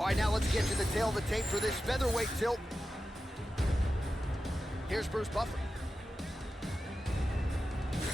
All right, now let's get to the tail of the tape for this featherweight tilt. Here's Bruce Buffer.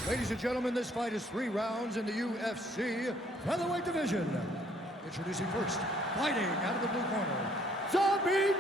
Ladies and gentlemen, this fight is 3 rounds in the UFC featherweight division. Introducing first, fighting out of the blue corner, Zabit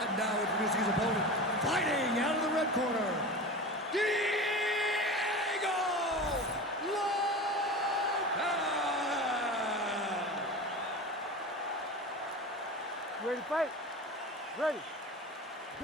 And now introducing his opponent, fighting out of the red corner, Ready to fight? Ready.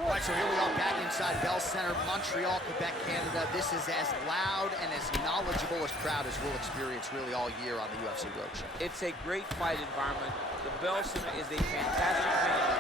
All right, so here we are back inside Bell Center, Montreal, Quebec, Canada. This is as loud and as knowledgeable a crowd as we'll experience really all year on the UFC Roadshow. It's a great fight environment. The Bell Center is a fantastic venue.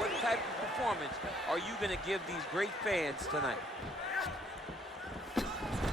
What type of performance are you going to give these great fans tonight?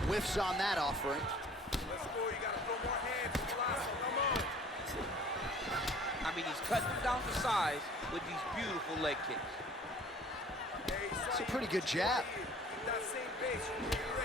Whiffs on that offering. Let's go, you gotta throw more hands. Come on. I mean, he's cutting them down to size with these beautiful leg kicks. It's a pretty good jab.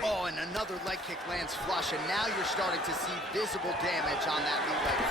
Oh, and another leg kick lands flush, and now you're starting to see visible damage on that lead leg.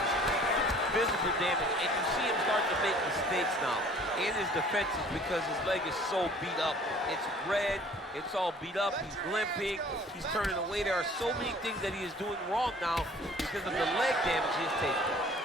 Visible damage, and you see him start to make mistakes now in his defenses because his leg is so beat up. It's red, it's all beat up, he's limping, he's turning away. There are so many things that he is doing wrong now because of the leg damage he has taken.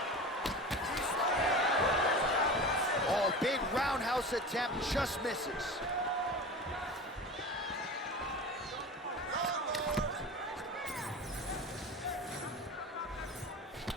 Oh, big roundhouse attempt, just misses.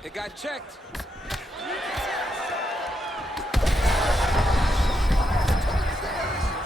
It got checked.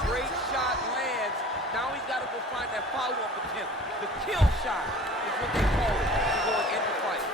Great shot lands. Now he's got to go find that follow-up attempt. The kill shot is what they call it to go and end the fight.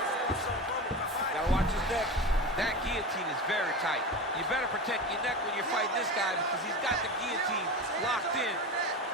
Gotta watch his neck. That guillotine is very tight. You better protect your neck when you're fighting this guy because he's got the guillotine locked in.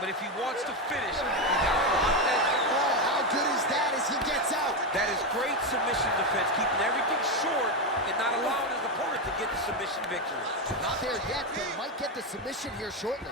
But if he wants to finish, he's got to lock that. Oh, how good is that as he gets out? That is great submission defense, keeping everything short and not allowing his opponent to get the submission victory. Not there yet, but might get the submission here shortly.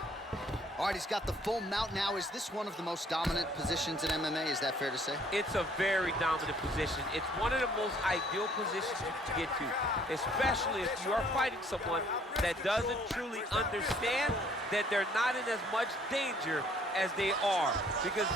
All right, he's got the full mount now. Is this one of the most dominant positions in MMA? Is that fair to say? It's a very dominant position. It's one of the most ideal positions you can get to, especially if you are fighting someone that doesn't truly understand that they're not in as much danger as they are, because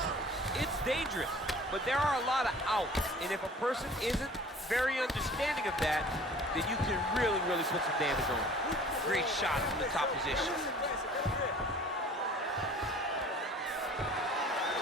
it's dangerous, but there are a lot of outs, and if a person isn't very understanding of that, then you can really, really put some damage on them. Great shot from the top position.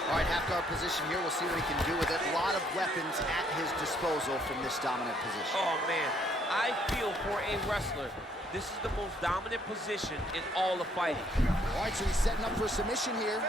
All right, half guard position here. We'll see what he can do with it. A lot of weapons at his disposal from this dominant position. Oh, man. I feel for a wrestler, this is the most dominant position in all of fighting. All right, so he's setting up for a submission here.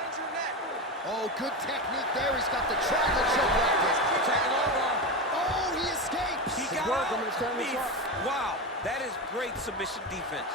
Oh, good technique there. He's got the triangle choke locked in. Attacking over. Oh, he escapes. He got out. Wow, that is great submission defense.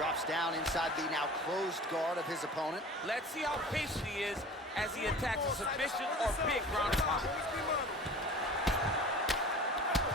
Drops down inside the now closed guard of his opponent. Let's see how patient he is as he attacks a submission or big ground and pound.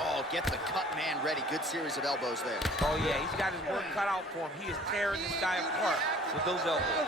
Oh, get the cut man ready. Good series of elbows there. Oh, yeah, he's got his work cut out for him. He is tearing this guy apart with those elbows.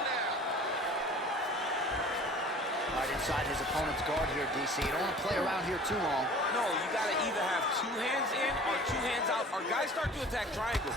Right inside his opponent's guard here, DC. You don't want to play around here too long. No, you got to either have 2 hands in or 2 hands out, or guys start to attack triangle.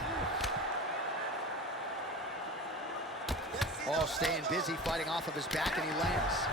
Oh, staying busy, fighting off of his back, and he lands.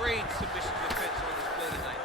Great submission defense on display tonight.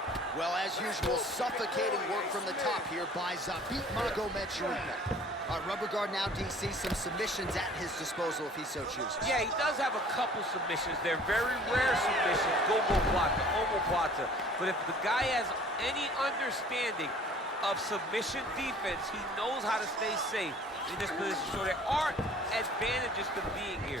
Well, as usual, suffocating work from the top here by Zabit MAGOMEDSHARIPOV. Rubber guard now, DC. Some submissions at his disposal if he so chooses. Yeah, he does have a couple submissions. They're very rare submissions. Gomoplata, omoplata. But if the guy has any understanding of submission defense, he knows how to stay safe in this position. So there are advantages to being here,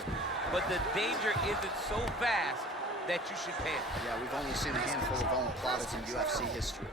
but the danger isn't so vast that you should panic. Yeah, we've only seen a handful of omoplatas in UFC history.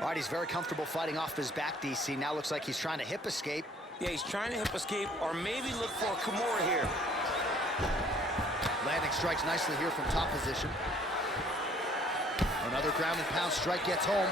All right, he's very comfortable fighting off his back, DC. Now looks like he's trying to hip escape. Yeah, he's trying to hip escape or maybe look for a Kimura here. Landing strikes nicely here from top position. Another ground and pound strike gets home.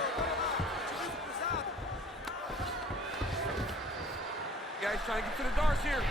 Guys trying to get to the darts here.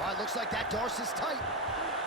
Well, it looks like that Darce is tight.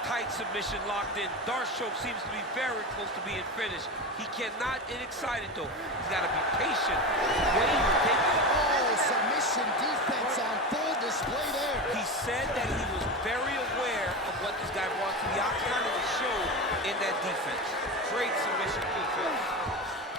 Tight submission locked in. Darshoke seems to be very close to being finished. He cannot get excited though. He's got to be patient. Oh, submission defense on full display there. He said that he was very aware of what this guy brought to the octagon and it showed in that defense. Great submission defense.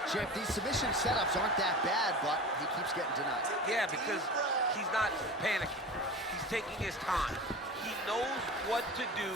Champ, these submission setups aren't that bad, but he keeps getting denied. Yeah, because he's not panicking. He's taking his time. He knows what to do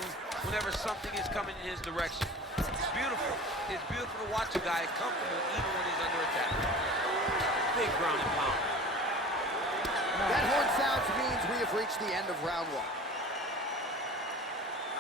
whenever something is coming in his direction. It's beautiful. It's beautiful to watch a guy comfortable even when he's under attack. Big ground and pound. That horn sounds means we have reached the end of round one.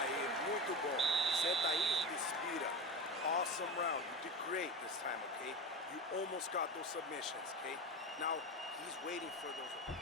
Aí, muito bom. Senta aí e respira. Awesome round. You did great this time, okay? You almost got those submissions, okay? Now, he's waiting for those.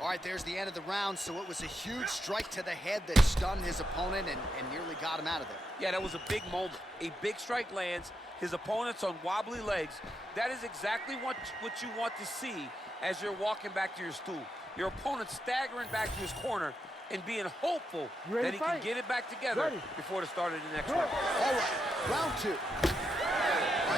All right, there's the end of the round, so it was a huge strike to the head that stunned his opponent and nearly got him out of there. Yeah, that was a big moment. A big strike lands, his opponent's on wobbly legs. That is exactly what you want to see as you're walking back to your stool. Your opponent staggering back to his corner and being hopeful that he can get it back together before the start of the next round. All right, round two. All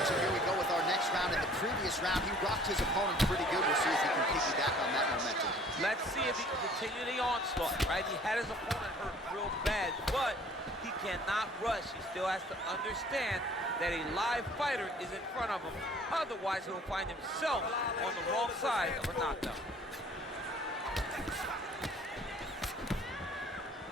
right, so here we go with our next round. In the previous round, he rocked his opponent pretty good. We'll see if he can piggyback on that momentum. Let's see if he can continue the onslaught, right? He had his opponent hurt real bad, but he cannot rush. He still has to understand that a live fighter is in front of him. Otherwise, he'll find himself on the wrong side of a knockdown.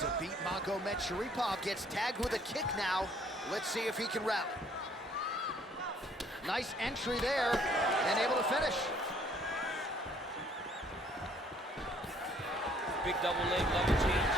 Zabit MAGOMEDSHARIPOV gets tagged with a kick now. Let's see if he can rally. Nice entry there, and able to finish. Big double leg, level change.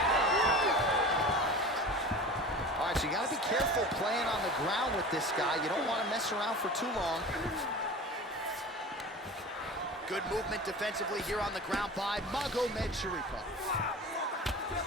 All right, so you got to be careful playing on the ground with this guy. You don't want to mess around for too long. Good movement defensively here on the ground by MAGOMEDSHARIPOV.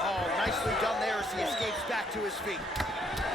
Oh, nicely done there as he escapes back to his feet.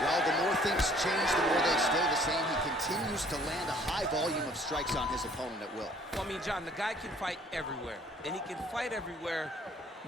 Well, the more things change, the more they stay the same. He continues to land a high volume of strikes on his opponent at will. Well, I mean, John, the guy can fight everywhere. And he can fight everywhere,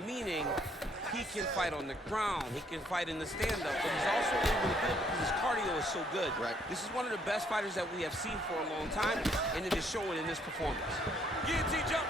meaning he can fight on the ground, he can fight in the stand-up, but he's also able to do it because his cardio is so good. Right. This is one of the best fighters that we have seen for a long time, and it is showing in this performance. Guillotine jump.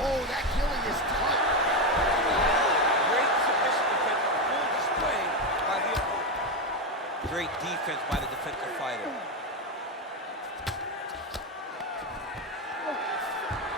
Oh, that Gilly is tight. Great submission defense, full display by the opponent. Great defense by the defensive fighter.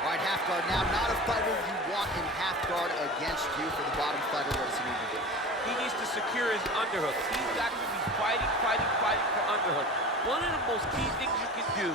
All right, half guard now. Not a fighter you want in half guard against you. For the bottom fighter, what does he need to do? He needs to secure his underhook. He's got to be fighting for underhook. One of the most key things you can do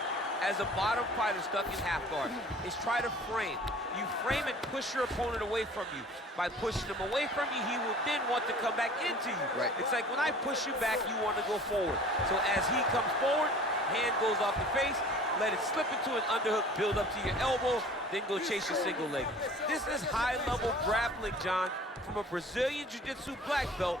as a bottom fighter stuck in half guard is try to frame. You frame and push your opponent away from you. By pushing him away from you, he will then want to come back into you. Right. It's like when I push you back, you want to go forward. So as he comes forward, hand goes off the face, let it slip into an underhook, build up to your elbow, then go chase your single leg. This is high-level grappling, John, from a Brazilian Jiu-Jitsu black belt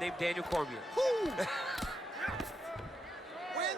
named Daniel Cormier. Win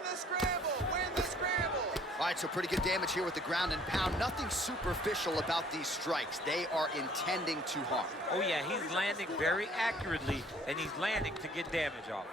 the scramble! Win the scramble! All right, so pretty good damage here with the ground and pound. Nothing superficial about these strikes. They are intending to harm. Oh, yeah, he's landing very accurately, and he's landing to get damage off.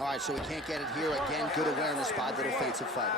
All right, so we can't get it here. Again, good awareness by the defensive fighter.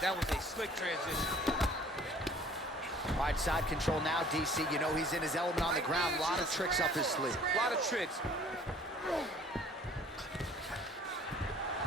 That was a slick transition. All right, side control now, DC. You know he's in his element on the ground. A lot of tricks up his sleeve. A lot of tricks.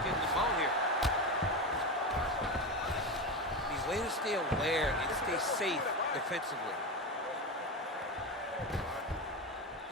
Getting the bone here. He's waiting to stay aware and stay safe defensively.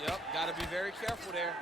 Yep, got to be very careful there.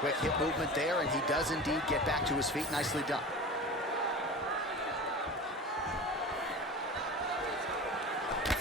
Quick hip movement there, and he does indeed get back to his feet. Nicely done.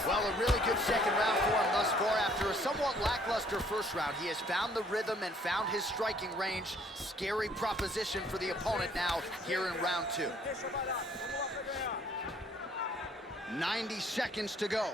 Well, a really good second round for him thus far. After a somewhat lackluster first round, he has found the rhythm and found his striking range. Scary proposition for the opponent now here in round two. 90 seconds to go.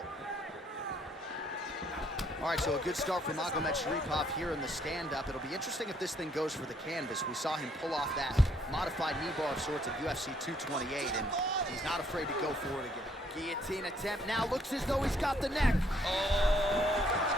All right, so a good start for MAGOMEDSHARIPOV here in the stand-up. It'll be interesting if this thing goes for the canvas. We saw him pull off that modified knee bar of sorts at UFC 228, and he's not afraid to go for it again. Guillotine attempt now, looks as though he's got the neck. Oh,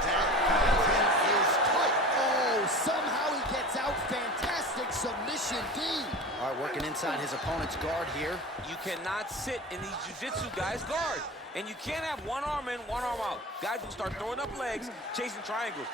that guillotine is tight. Oh, somehow he gets out. Fantastic submission, D. All right, working inside his opponent's guard here. You cannot sit in these jiu-jitsu guys' guard. And you can't have one arm in, one arm out. Guys will start throwing up legs, chasing triangles.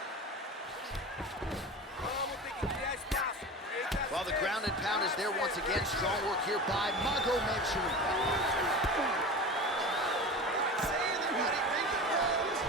Well, the ground and pound is there once again. Strong work here by MAGOMEDSHARIPOV.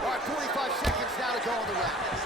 All right, 45 seconds now to go in the round.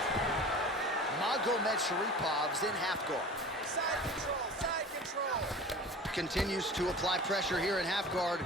MAGOMEDSHARIPOV's in half guard. Side control. Continues to apply pressure here in half guard.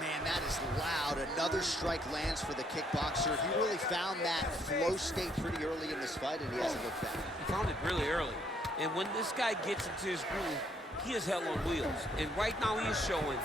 Man, that is loud. Another strike lands for the kickboxer. He really found that flow state pretty early in this fight, and he hasn't looked back. He found it really early. And when this guy gets into his groove, he is hell on wheels. And right now he is showing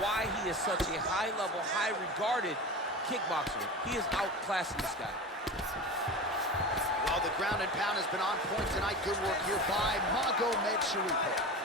why he is such a high-level, high-regarded kickboxer. He is outclassing this guy. Well, the ground and pound has been on point tonight. Good work here by MAGOMEDSHARIPOV.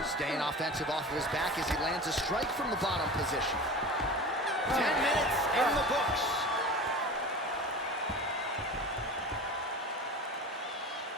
Staying offensive off of his back as he lands a strike from the bottom position. 10 minutes in the books.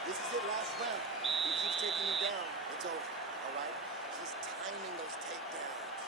This is it, last round. He keeps taking you down. It's over, all right? He's timing those takedowns.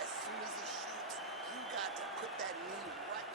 As soon as he shoots, you got to put that knee right.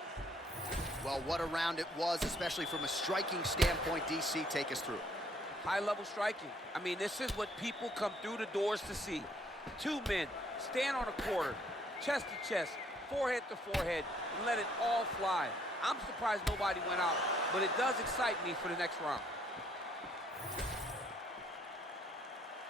Well, what a round it was, especially from a striking standpoint. DC, take us through. High-level striking. I mean, this is what people come through the doors to see. Two men stand on a quarter, chest to chest, forehead to forehead, and let it all fly. I'm surprised nobody went out, but it does excite me for the next round.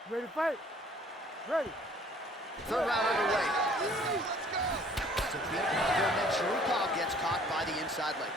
Ready to fight? Ready. Third round underway. Zabit MAGOMEDSHARIPOV gets caught by the inside leg.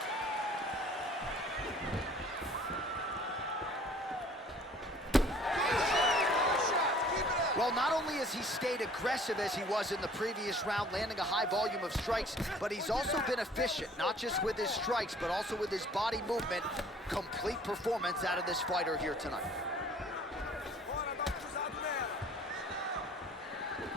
Well, not only has he stayed aggressive as he was in the previous round, landing a high volume of strikes, but he's also been efficient, not just with his strikes, but also with his body movement. Complete performance out of this fighter here tonight.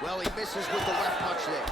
Well, he misses with the left punch there.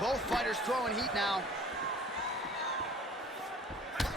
Both fighters throwing heat now.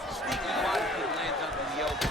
Sneaky body kick lands under the elbow.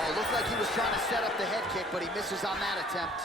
Oh, looked like he was trying to set up the head kick, but he misses on that attempt.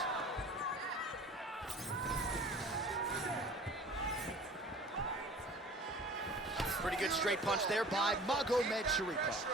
Pretty good straight punch there by MAGOMEDSHARIPOV.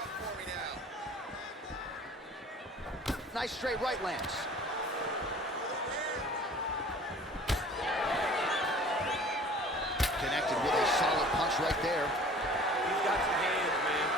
Nice straight right lands. Connected with a solid punch right there. He's got some hands, man.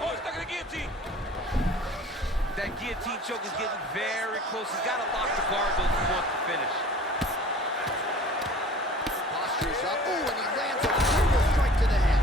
Oh, he's stuck in the guillotine. That guillotine choke is getting very close. He's got to lock the guard though if he wants to finish. Posture's up. Ooh, and he lands a brutal strike to the head.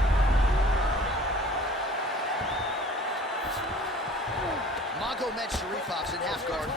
MAGOMEDSHARIPOV's in half guard.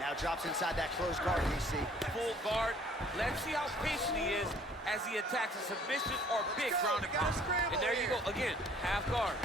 Now drops inside that closed guard, DC. Full guard. Let's see how patient he is as he attacks a submission or big ground and pound. And there you go, again, half guard.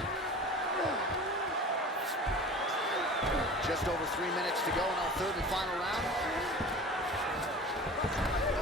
Just over 3 minutes to go in our third and final round.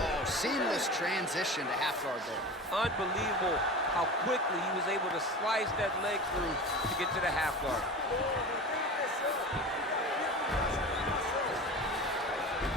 Oh, seamless transition to half guard there. Unbelievable how quickly he was able to slice that leg through to get to the half guard.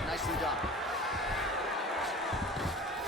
Nicely done.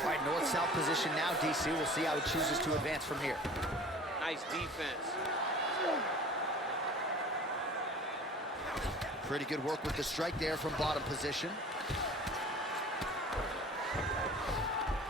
All right, north-south position now, DC. We'll see how he chooses to advance from here. Nice defense. Pretty good work with the strike there from bottom position.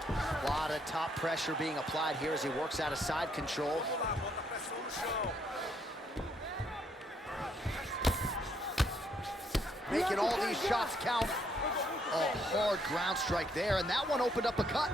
A lot of top pressure being applied here as he works out of side control. Making all these shots count. Oh, hard ground strike there, and that one opened up a cut.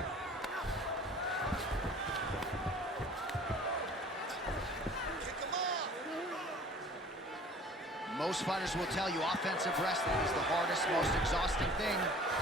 Most fighters will tell you offensive wrestling is the hardest, most exhausting thing.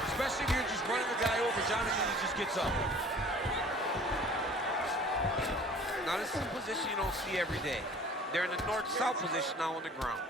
Especially if you're just running the guy over. Jonathan just gets up. Now this is a position you don't see every day. They're in the north-south position now on the ground.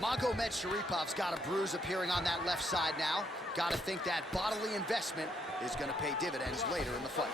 MAGOMEDSHARIPOV's got a bruise appearing on that left side now. Got to think that bodily investment is going to pay dividends later in the fight.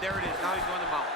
There it is. Now he's going to mount.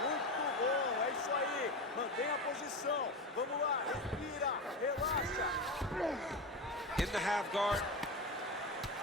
Muito bom, é isso aí. Mantenha a posição. Vamos lá, respira, relaxa. In the half guard.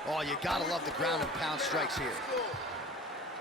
Oh, you got to love the ground and pound strikes here.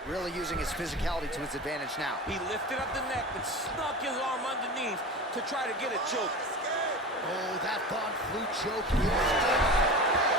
Really using his physicality to his advantage now. He lifted up the neck and snuck his arm underneath to try to get a choke. Oh, that Von Flue choke. He was good.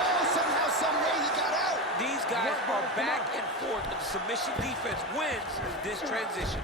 Oh, somehow, some way he got out. These guys are back and forth, but the submission defense wins this transition.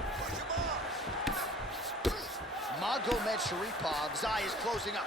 MAGOMEDSHARIPOV's eye is closing up.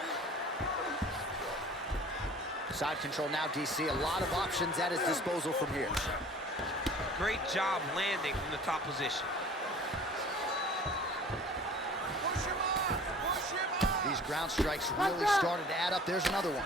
Side control now, DC. A lot of options at his disposal from here. Great job landing from the top position. These ground strikes really started to add up. There's another one.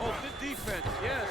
Oh, good defense, yes.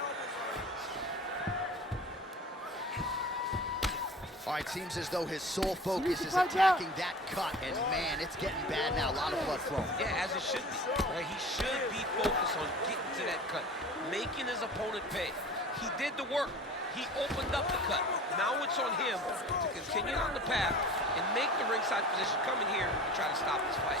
All right, seems as though his sole focus is attacking that cut, and man, it's getting bad now. A lot of blood flowing. Yeah, as it should be. Right? He should be focused on getting to that cut, making his opponent pay. He did the work. He opened up the cut. Now it's on him to continue on the path and make the ringside position come in here and try to stop this fight.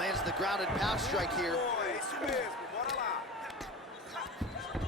Lands the grounded pound strike here.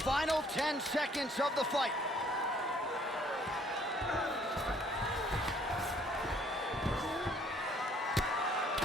Final 10 seconds of the fight.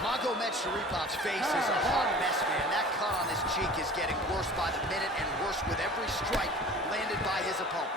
MAGOMEDSHARIPOV's face is a hot mess, man. That cut on his cheek is getting worse by the minute and worse with every strike landed by his opponent.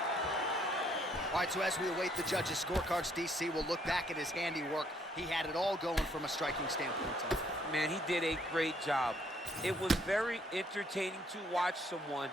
All right, so as we await the judges' scorecards, DC will look back at his handiwork. He had it all going from a striking standpoint tonight. Man, he did a great job. It was very entertaining to watch someone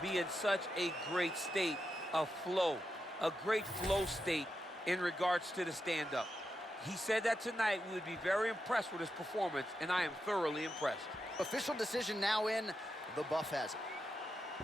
be in such a great state of flow, a great flow state in regards to the stand-up. He said that tonight we would be very impressed with his performance, and I am thoroughly impressed. Official decision now in. The buff has it.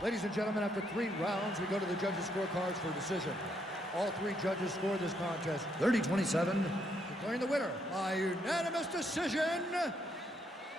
Ladies and gentlemen, after 3 rounds, we go to the judges' scorecards for decision. All 3 judges scored this contest 30-27, declaring the winner by unanimous decision,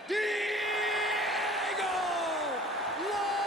Diego Lopez!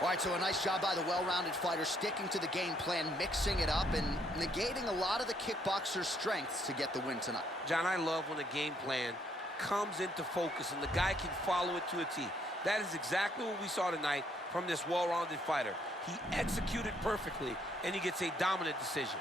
All right, so a nice job by the well-rounded fighter, sticking to the game plan, mixing it up, and negating a lot of the kickboxer's strengths to get the win tonight. John, I love when the game plan comes into focus and the guy can follow it to a T. That is exactly what we saw tonight from this well-rounded fighter. He executed perfectly, and he gets a dominant decision.